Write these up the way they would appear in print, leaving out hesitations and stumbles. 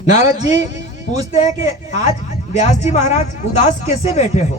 नारद जी पूछते हैं कि आज व्यास जी महाराज उदास कैसे बैठे हो।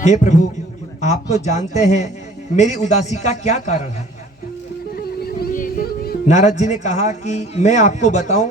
हे प्रभु, आप तो जानते हैं मेरी उदासी का क्या कारण है। नारद जी ने कहा कि मैं आपको बताऊं,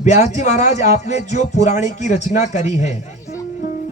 व्यास जी महाराज आपने जो पुराणे की रचना करी है,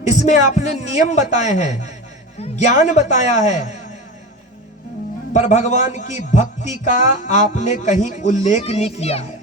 इसमें आपने नियम बताए हैं, ज्ञान बताया है, पर भगवान की भक्ति का आपने कहीं उल्लेख नहीं किया है।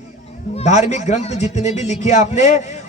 धार्मिक ग्रंथ जितने भी लिखे आपने,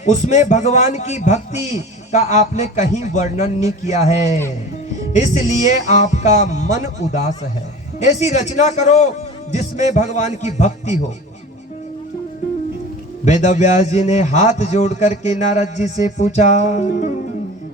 उसमें भगवान की भक्ति का आपने कहीं वर्णन नहीं किया है, इसलिए आपका मन उदास है। ऐसी रचना करो जिसमें भगवान की भक्ति हो। वेदव्यास जी ने हाथ जोड़ करके नारद जी से पूछा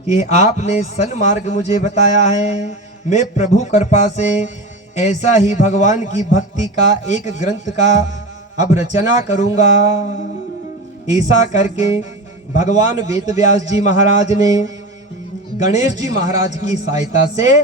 कि आपने सन्मार्ग मुझे बताया है, मैं प्रभु कृपा से ऐसा ही भगवान की भक्ति का एक ग्रंथ का अब रचना करूंगा। ऐसा करके भगवान वेदव्यास जी महाराज ने गणेश जी महाराज की सहायता से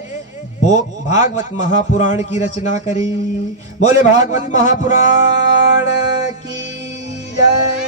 वो भागवत महापुराण की रचना करी। बोले भागवत महापुराण की जय।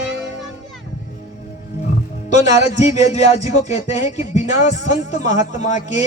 तो नारद जी वेदव्यास जी को कहते हैं कि बिना संत महात्मा के,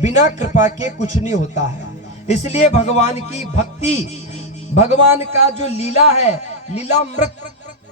बिना कृपा के कुछ नहीं होता है। इसलिए भगवान की भक्ति, भगवान का जो लीला है, लीलामृत,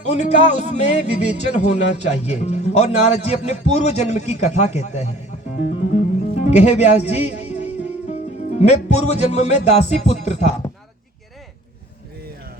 उनका उसमें विवेचन होना चाहिए। और नारद जी अपने पूर्व जन्म की कथा कहते हैं। कहे व्यास जी, मैं पूर्व जन्म में दासी पुत्र था। नारद जी कह रहे हैं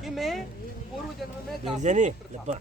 कि मैं पूर्व जन्म में दासी पुत्र था।